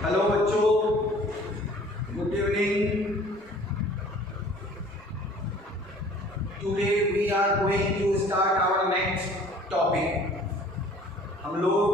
Hello बच्चों, good evening. Today we are going to start our next topic. हम लोग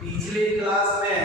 पिछले क्लास में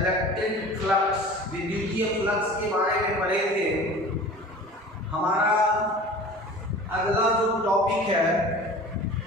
इलेक्ट्रिक फ्लक्स, विद्युतीय फ्लक्स के बारे में पढ़े थे। हमारा अगला जो टॉपिक है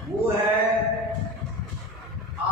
वो है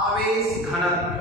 आवेश घनत्व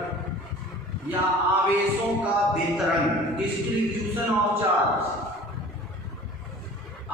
या आवेशों का वितरण, डिस्ट्रीब्यूशन ऑफ चार्ज।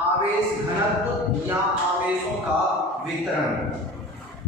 आवेश घनत्व या आवेशों का वितरण।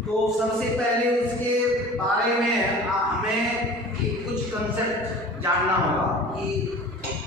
तो सबसे पहले उसके बारे में हमें कुछ कंसेप्ट जानना होगा कि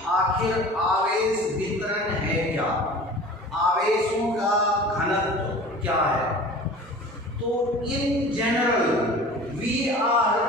आखिर आवेश वितरण है क्या, आवेशों का घनत्व क्या है। तो in general we are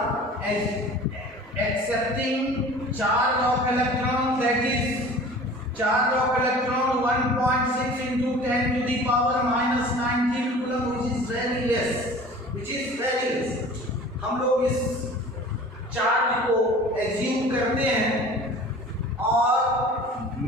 accepting charge of electron, that is charge of electron 1.6 into 10 to the power minus 19 coulomb, which is very less। हम लोग इस चार्ज को एज्यूम करते हैं और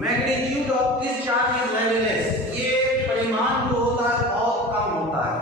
magnitude of this charge is very less. ये परिमाण जो होता है बहुत कम होता है,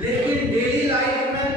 लेकिन डेली लाइफ में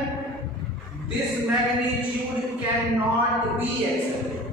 this magnitude can not be accepted.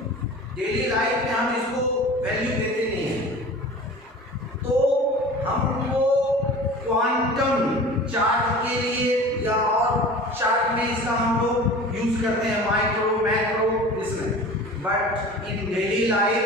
Daily life में हम इसको वैल्यू देते नहीं हैं। तो हमको क्वांटम चार्ज के लिए या और चार्ज में इसका हम लोग यूज करते हैं, माइक्रो, मैक्रो, इसमें। But in daily life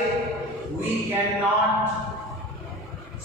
we can not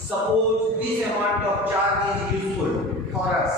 suppose this amount of charge is useful for us.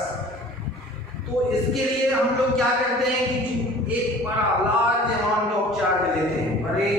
तो इसके लिए हम लोग क्या करते हैं कि एक बड़ा लार्ज अमाउंट ऑफ चार्ज लेते हैं, बड़े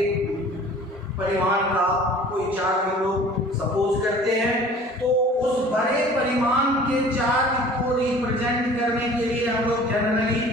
परिमाण का कोई चार्ज हम लोग सपोज करते हैं। तो उस बड़े परिमाण के चार्ज को रिप्रेजेंट करने के लिए हम लोग जनरली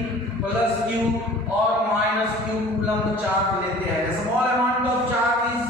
प्लस क्यू और माइनस क्यू कूलम्ब चार्ज लेते हैं। Small amount of charge is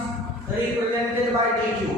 represented by D Q.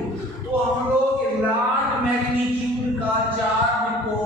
तो हम लोग लार्ज मैग्नीट्यूड का चार्ज को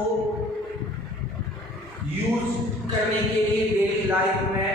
यूज करने के लिए डेली लाइफ में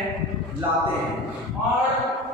लाते हैं और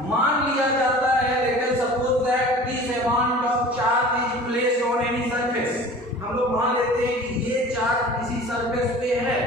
मान लिया जाता है, let us suppose that this amount of charge is placed on any surface. हम लोग मान लेते हैं कि ये चार्ज किसी सरफेस पे है,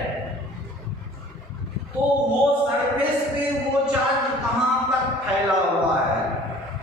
तो वो सरफेस पे वो चार्ज कहां तक फैला हुआ है,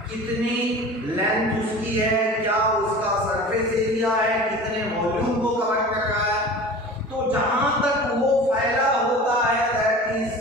कितनी लेंथ उसकी है, क्या उसका सरफेस एरिया है, कितने वॉल्यूम को कवर कर रहा है। तो जहां तक वो फैला होता है दैट इज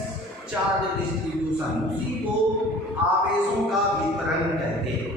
चार्ज डिस्ट्रीब्यूशन, उसी को आवेशों का वितरण कहते हैं।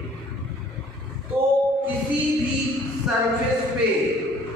तो किसी भी सरफेस पे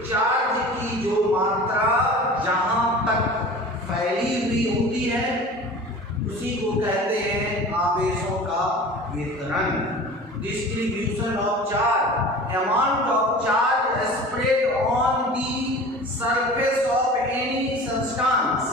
चार्ज की जो मात्रा जहां तक फैली हुई होती है उसी को कहते हैं आवेशों का वितरण, distribution of charge. Amount of charge spread on the surface of any substance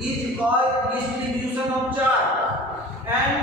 is called distribution of charge, and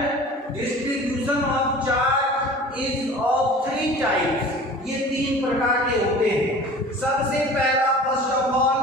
distribution of charge is of three types। ये तीन प्रकार के होते हैं। सबसे पहला first of all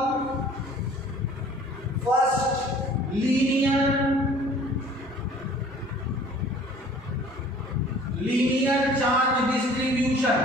linear charge distribution.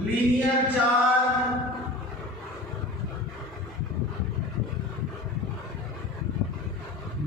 Linear charge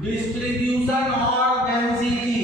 distribution और density.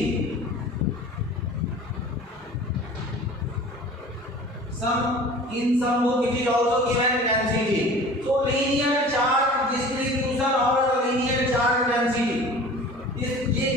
इन सब को it is also given density. तो लीनियर चार्ज डिस्ट्रीब्यूशन और लीनियर चार्ज डेंसिटी,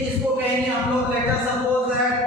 इसको कहेंगे हम लोग, let us suppose that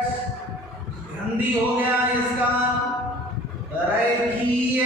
Hindi हो गया इसका रेखीय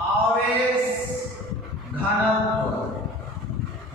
आवेश घनत्व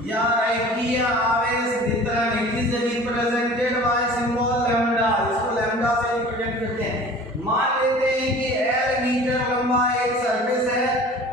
या रेखीय आवेश वितरण। It is represented by symbol lambda. इसको लैम्डा से रिप्रेजेंट करते हैं। मान लेते हैं कि L मीटर लंबा एक सरफेस है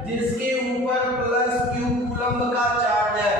जिसके ऊपर प्लस क्यू कूलम्ब का चार्ज है।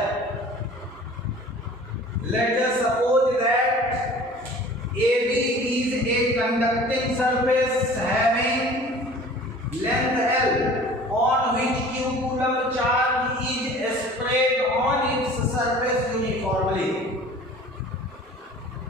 Let us suppose that AB is a conducting surface having length L on which Q coulomb charge is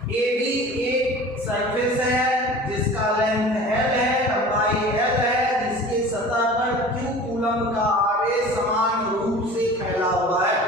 AB एक सरफेस है जिसका लेंथ L है, लंबाई L है, जिसके सतह पर Q कूलम का आवेश समान रूप से फैला हुआ है।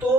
तो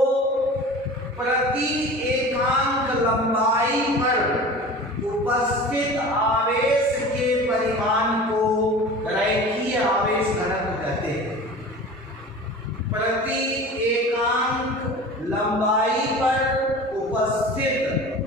प्रति एकांक लंबाई पर उपस्थित आवेश के परिमाण को रैखिक आवेश घनत्व कहते हैं। प्रति एकांक लंबाई पर उपस्थित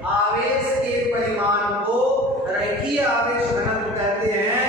आवेश के परिमाण को रैखिक आवेश घनत्व कहते हैं।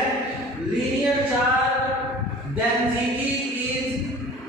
Linear charge density is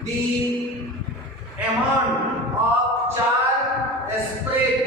the amount of charge spread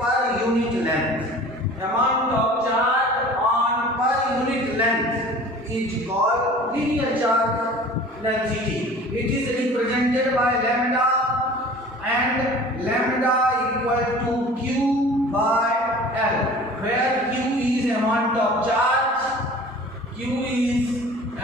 per unit length. Amount of charge on per unit length is called linear charge density. It is represented by lambda, and lambda equal to Q by L, where Q is amount of charge, Q is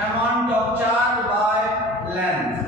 amount of charge by length,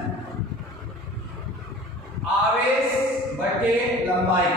आवेश बटे लंबाई।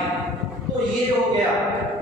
तो ये हो गया।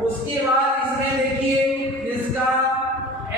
उसके बाद इसमें देखिए इसका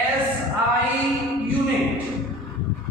SI unit,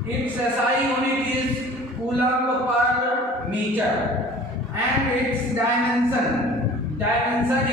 its SI unit is coulomb per meter, and its dimension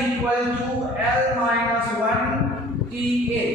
equal to L minus 1 TA.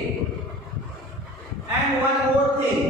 And one more thing,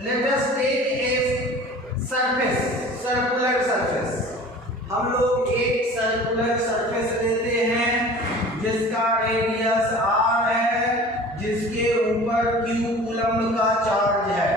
let us take a circular surface। हम लोग एक सर्कुलर सरफेस लेते हैं जिसका रेडियस r है, जिसके ऊपर Q coulomb का चार्ज है,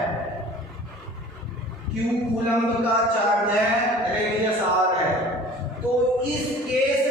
Q कूलम्ब का चार्ज है, रेडियस r है। तो इस केस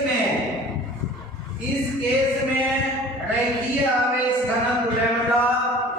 में रैखिक आवेश घनत्व lambda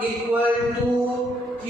equal to Q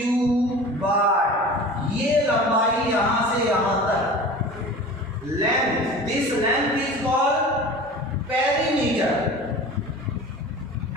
by ये लंबाई यहां से यहां तक length, this length is called perimeter,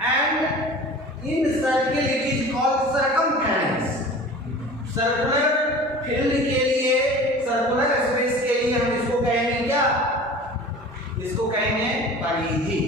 and in circle it is called circumference। Circular field के लिए, सर्कुलर स्पेस के लिए हम इसको कहेंगे क्या? इसको कहेंगे परिधि।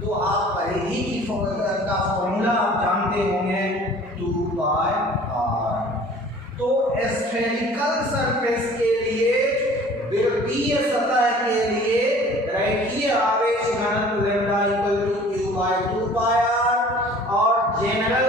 तो आप परिधि की का फॉर्मूला आप जानते होंगे 2 पाई r। तो स्फेरिकल सरफेस के लिए, वृत्तीय सतह के लिए रैखिक आवेश घनत्व lambda equal to Q by 2 pi r, और जनरल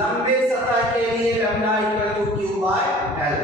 लंबे सतह के लिए lambda equal to Q by L।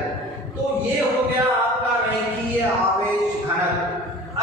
तो ये हो गया आपका रैखिक आवेश घनत्व।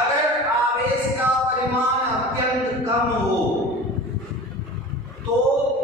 अगर आवेश का परिमाण अत्यंत कम हो तो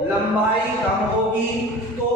लंबाई कम होगी। तो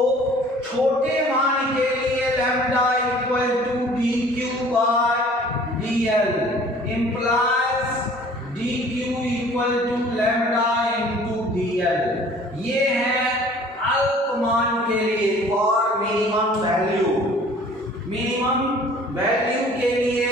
छोटे मान के लिए lambda equal to dq by dl implies dq equal to lambda into dl। ये है अल्पमान के लिए और मिनिमम वैल्यू के लिए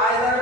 either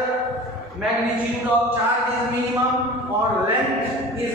magnitude of charge is minimum or length is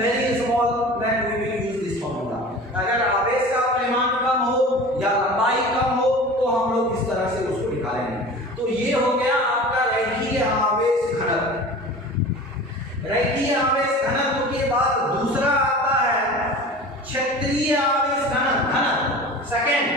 very small, then we will use this formula। अगर आवेश का परिमाण कम हो या लंबाई कम हो तो हम लोग इस तरह से उसको निकालेंगे। तो ये हो गया आपका रैखिक आवेश घनत्व। रैखिक आवेश घनत्व के बाद दूसरा आता है क्षेत्रीय आवेश घनत्व, सेकंड।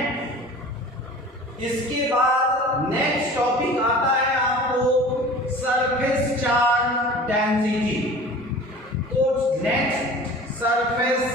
इसके बाद नेक्स्ट टॉपिक आता है आपको सरफेस चार्ज डेंसिटी। तो नेक्स्ट सरफेस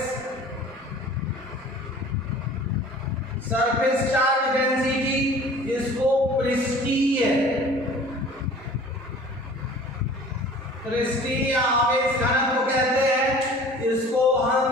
चार्ज डेंसिटी, इसको पृष्ठीय आवेश घनत्व कहते हैं। इसको हम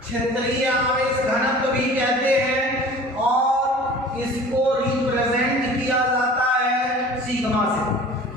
क्षेत्रीय आवेश घनत्व भी कहते हैं, और इसको रिप्रेजेंट किया जाता है सिग्मा से।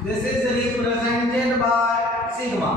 This is represented by sigma,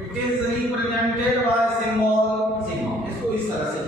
it is represented by symbol sigma. इसको इस तरह से,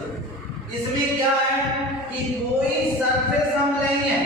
इसमें क्या है कि कोई सरफेस हम लेंगे,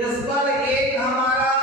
इस पर एक हमारा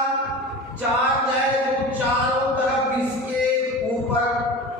चार्ज है जो चारों तरफ इसके ऊपर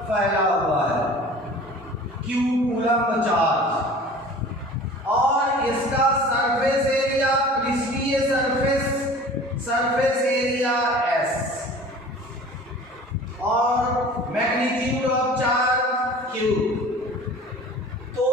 फैला हुआ है, Q कूलम्ब चार्ज, और इसका सरफेस एरिया, पृष्ठीय सरफेस एरिया S और मैग्नीट्यूड ऑफ चार्ज Q। तो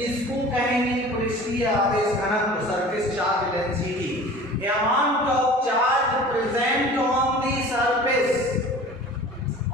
इसको कहेंगे पृष्ठीय आवेश घनत्व, surface charge density. The amount of charge present on the surface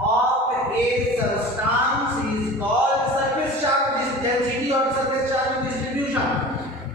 of a substance is called surface charge density or surface charge distribution।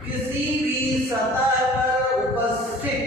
किसी भी सतह पर उपस्थित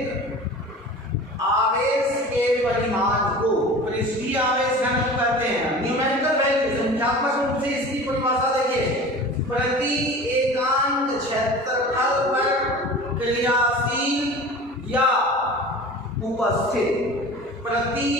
आवेश के परिमाण को पृष्ठीय आवेश घनत्व कहते हैं। न्यूमेरिकल वैल्यू, संख्यात्मक रूप से इसकी परिभाषा देखिए, प्रति एकांक क्षेत्रफल पर क्रियाशील या उपस्थित, प्रति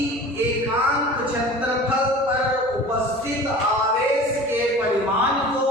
एकांक क्षेत्रफल पर उपस्थित आवेश के परिमाण को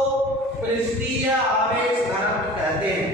पृष्ठीय आवेश घनत्व कहते हैं।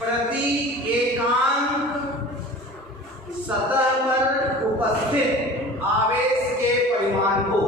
प्रति एकांक सतह पर उपस्थित आवेश के परिमाण को,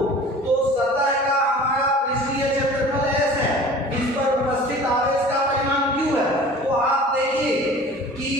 तो सतह का हमारा पृष्ठीय क्षेत्रफल S है, इस पर उपस्थित आवेश का परिमाण Q है। तो आप देखिए कि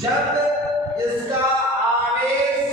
जब इसका आवेश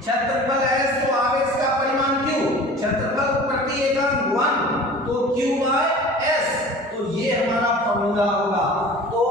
क्षेत्रफल S तो आवेश का परिमाण Q, क्षेत्रफल प्रति एकांक 1 तो Q बाय S, तो ये हमारा फॉर्मूला होगा। तो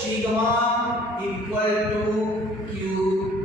sigma equal to Q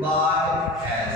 by S,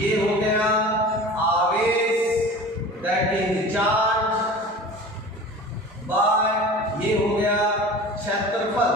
ये हो गया आवेश दैट इज चार्ज बाय, ये हो गया क्षेत्रफल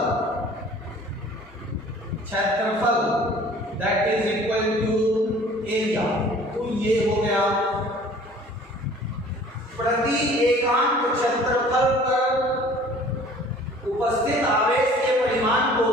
that is equal to area. तो ये हो गया प्रति एकांक क्षेत्रफल पर उपस्थित आवेश के परिमाण को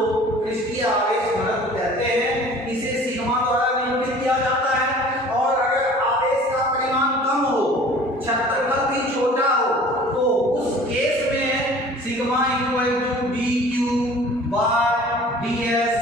पृष्ठीय आवेश घनत्व कहते हैं। इसे सिग्मा द्वारा निरूपित किया जाता है। और अगर आवेश का परिमाण कम हो, क्षेत्रफल भी छोटा हो, तो उस केस में sigma equal to dq by ds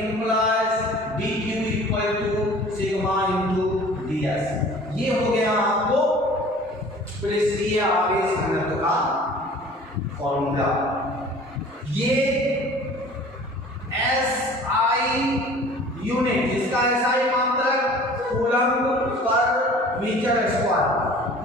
implies dq equal to sigma into ds। ये हो गया आपको पृष्ठीय आवेश घनत्व का फॉर्मूला। ये SI यूनिट, जिसका SI मात्रक कूलम्ब पर मीटर स्क्वायर,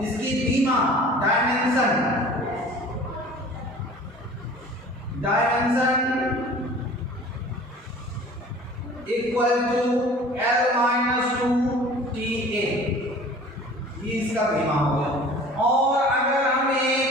इसकी बीमा डायमेंशन इक्वल टू L-2TA, ये इसका बीमा हो गया। और अगर हम एक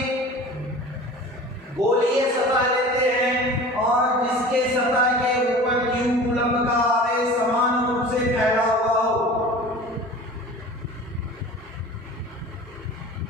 गोलीय सतह लेते हैं और जिसके सतह के ऊपर Q कूलम्ब का आवेश समान रूप से फैला हुआ हो,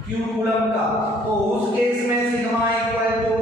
Q कूलम्ब का, तो उस केस में sigma equal to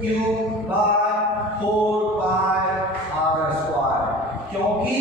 Q by 4 pi R square, क्योंकि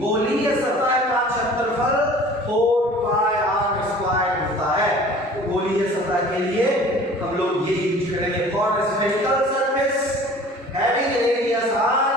गोलीय सतह का क्षेत्रफल 4 पाई R स्क्वायर होता है। तो गोलीय सतह के लिए हम लोग ये यूज करेंगे। For spherical surface having radius R,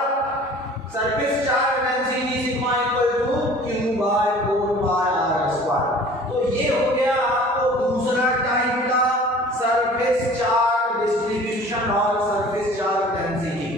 surface charge density sigma equal to Q by 4 pi R square. तो ये हो गया आपको दूसरा टाइप का सरफेस चार्ज डिस्ट्रीब्यूशन और surface charge density.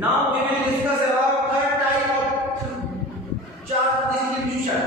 Now we will discuss about third type of charge distribution.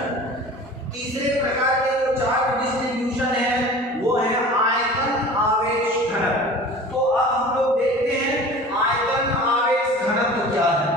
तीसरे प्रकार के जो चार्ज डिस्ट्रीब्यूशन है वो है आयतन आवेश घनत्व। तो अब हम लोग देखते हैं आयतन आवेश घनत्व क्या है।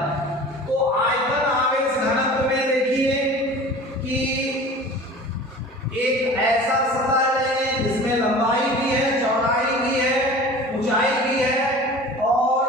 तो आयतन आवेश घनत्व में देखिए कि एक ऐसा सतह लेंगे जिसमें लंबाई भी है, चौड़ाई भी है, ऊंचाई भी है, और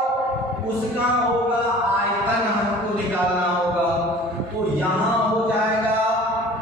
उसका होगा आयतन हमको निकालना होगा। तो यहां हो जाएगा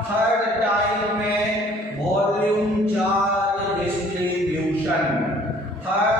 थर्ड टाइप में volume charge distribution. Third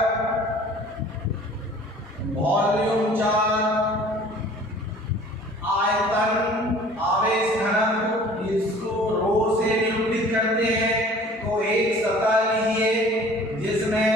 volume charge आयतन आवेश घनत्व, इसको रो से निरूपित करते हैं। तो एक सतह लीजिए जिसमें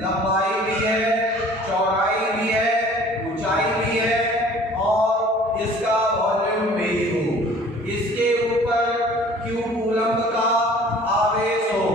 लंबाई भी है, चौड़ाई भी है, ऊंचाई भी है, और इसका वॉल्यूम भी हो। इसके ऊपर Q कूलम्ब का आवेश हो,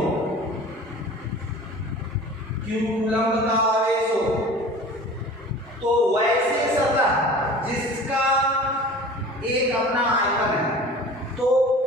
Q कूलम्ब का आवेश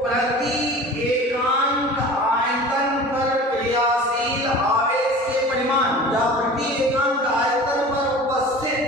प्रति एकांक आयतन पर क्रियाशील आवेश के परिमाण या प्रति एकांक आयतन पर उपस्थित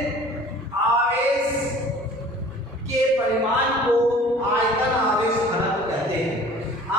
आवेश के परिमाण को आयतन आवेश घनत्व कहते हैं।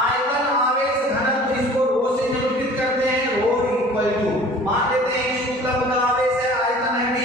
आयतन आवेश घनत्व इसको रो से निरूपित करते हैं। रो इक्वल टू मान लेते हैं कि कूलम्ब का आवेश है, आयतन है v,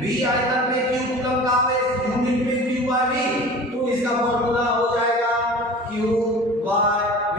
v आयतन पे q कूलम्ब का आवेश, यूनिट पे q बाय v, तो इसका फॉर्मूला हो जाएगा q बाय v।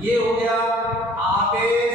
ये हो गया आवेश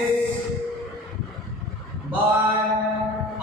बाय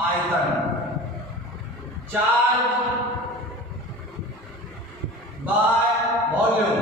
आयतन, चार्ज बाय वॉल्यूम,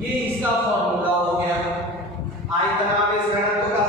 ये इसका फॉर्मूला हो गया आयतन आवेश घनत्व का।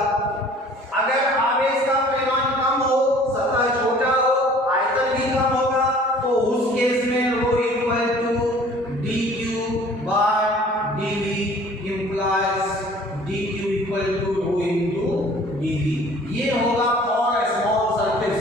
अगर आवेश का परिमाण कम हो, सतह छोटा हो, आयतन भी कम होगा, तो उस केस में rho equal to dq by dv implies dq equal to rho into dv। ये होगा फॉर स्मॉल सरफेस,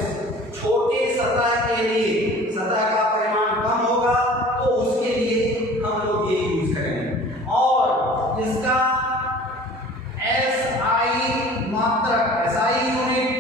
छोटे सतह के लिए, सतह का परिमाण कम होगा तो उसके लिए हम लोग ये यूज करेंगे। और इसका SI मात्रक, SI यूनिट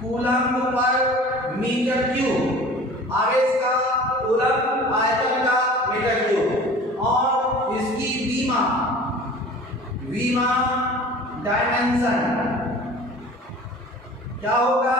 कूलम्ब पर मीटर क्यूब, आवेश का कूलम्ब, आयतन का मीटर क्यूब, और इसकी विमा डायमेंशन क्या होगा,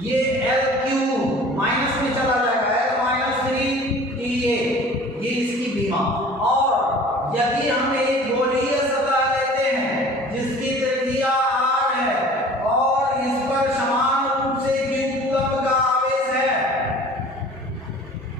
ये L माइनस में चला जाएगा, L माइनस 3TA, ये इसकी विमा। और यदि हम एक गोलीय सतह लेते हैं जिसकी त्रिज्या r है और इस पर समान रूप से q कूलम्ब का आवेश है,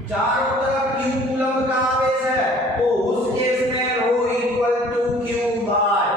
चारों तरफ q कूलम्ब का आवेश है, तो उस केस में rho equal to q bye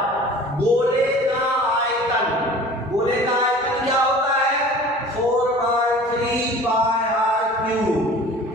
गोले का आयतन। गोले का आयतन क्या होता है, 4/3 पाई r क्यूब,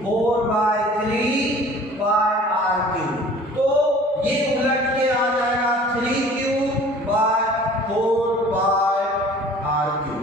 4/3 पाई r क्यूब। तो ये उलट के आ जाएगा 3q bye 4 pi r cube.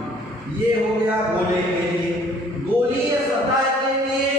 ये हो गया गोले के लिए। गोलीय सतह के लिए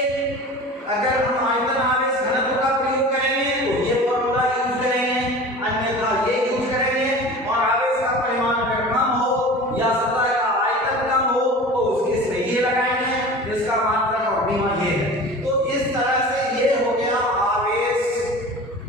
अगर हम आयतन आवेश घनत्व का प्रयोग करेंगे तो ये फॉर्मूला यूज करेंगे, अन्यथा ये यूज करेंगे। और आवेश का परिमाण अगर कम हो या सतह का आयतन कम हो तो उसके से ये लगाएंगे, इसका मात्रक और विमा ये है। तो इस तरह से ये हो गया आवेश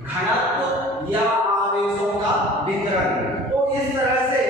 घनत्व या आवेशों का वितरण। तो इस तरह से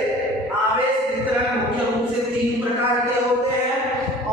आवेश वितरण मुख्य रूप से 3 प्रकार के होते हैं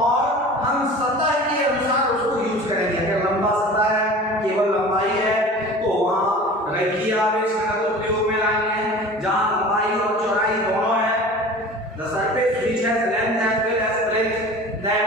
और हम सतह के अनुसार उसको यूज करेंगे। अगर लंबा सतह है, केवल लंबाई है, तो वहां रेखीय आवेश घनत्व प्रयोग में लाएंगे। जहां लंबाई और चौड़ाई दोनों है, the surface which has length as well as breadth, then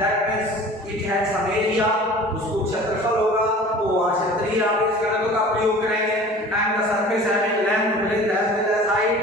that means it has some area, उसको क्षेत्रफल होगा, तो वहां क्षेत्रीय आवेश घनत्व का प्रयोग करेंगे। and the surface having length, breadth as well as height,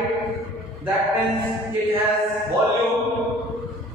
that means it has volume,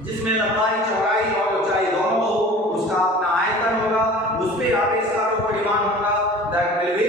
जिसमें लंबाई, चौड़ाई और ऊंचाई दोनों हो, उसका अपना आयतन होगा, उस पे आवेश का जो परिमाण होगा, that will be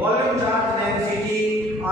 volume charge density,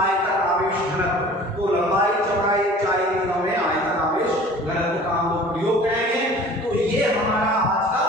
आयतन आवेश घनत्व। तो लंबाई, चौड़ाई, ऊंचाई तीनों में आयतन आवेश घनत्व का हम लोग प्रयोग करेंगे। तो ये हमारा आज का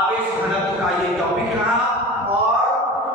आवेश घनत्व का ये टॉपिक रहा और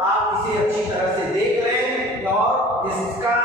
आप इसे अच्छी तरह से देख लें और इसका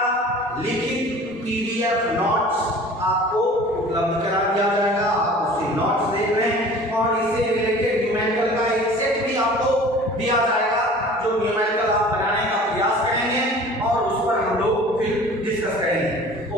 लिखित PDF नोट्स आपको उपलब्ध करा दिया जाएगा। आप उससे नोट्स देख लें और इससे रिलेटेड न्यूमेरिकल का एक सेट भी आपको दिया जाएगा, जो न्यूमेरिकल आप बनाने का प्रयास करेंगे और उस पर हम लोग फिर डिस्कस करेंगे।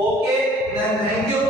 Okay, then thank you.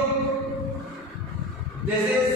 This is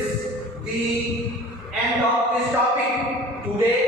the end of this topic today.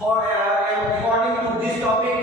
For according to this topic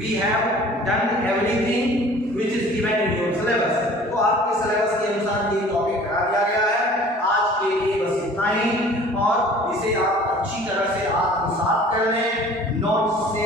we have done everything which is given in your syllabus. तो आपके सिलेबस के अनुसार ये टॉपिक करा दिया गया है। आज के लिए बस इतना ही और इसे आप अच्छी तरह से आत्मसात कर लें, नोट्स से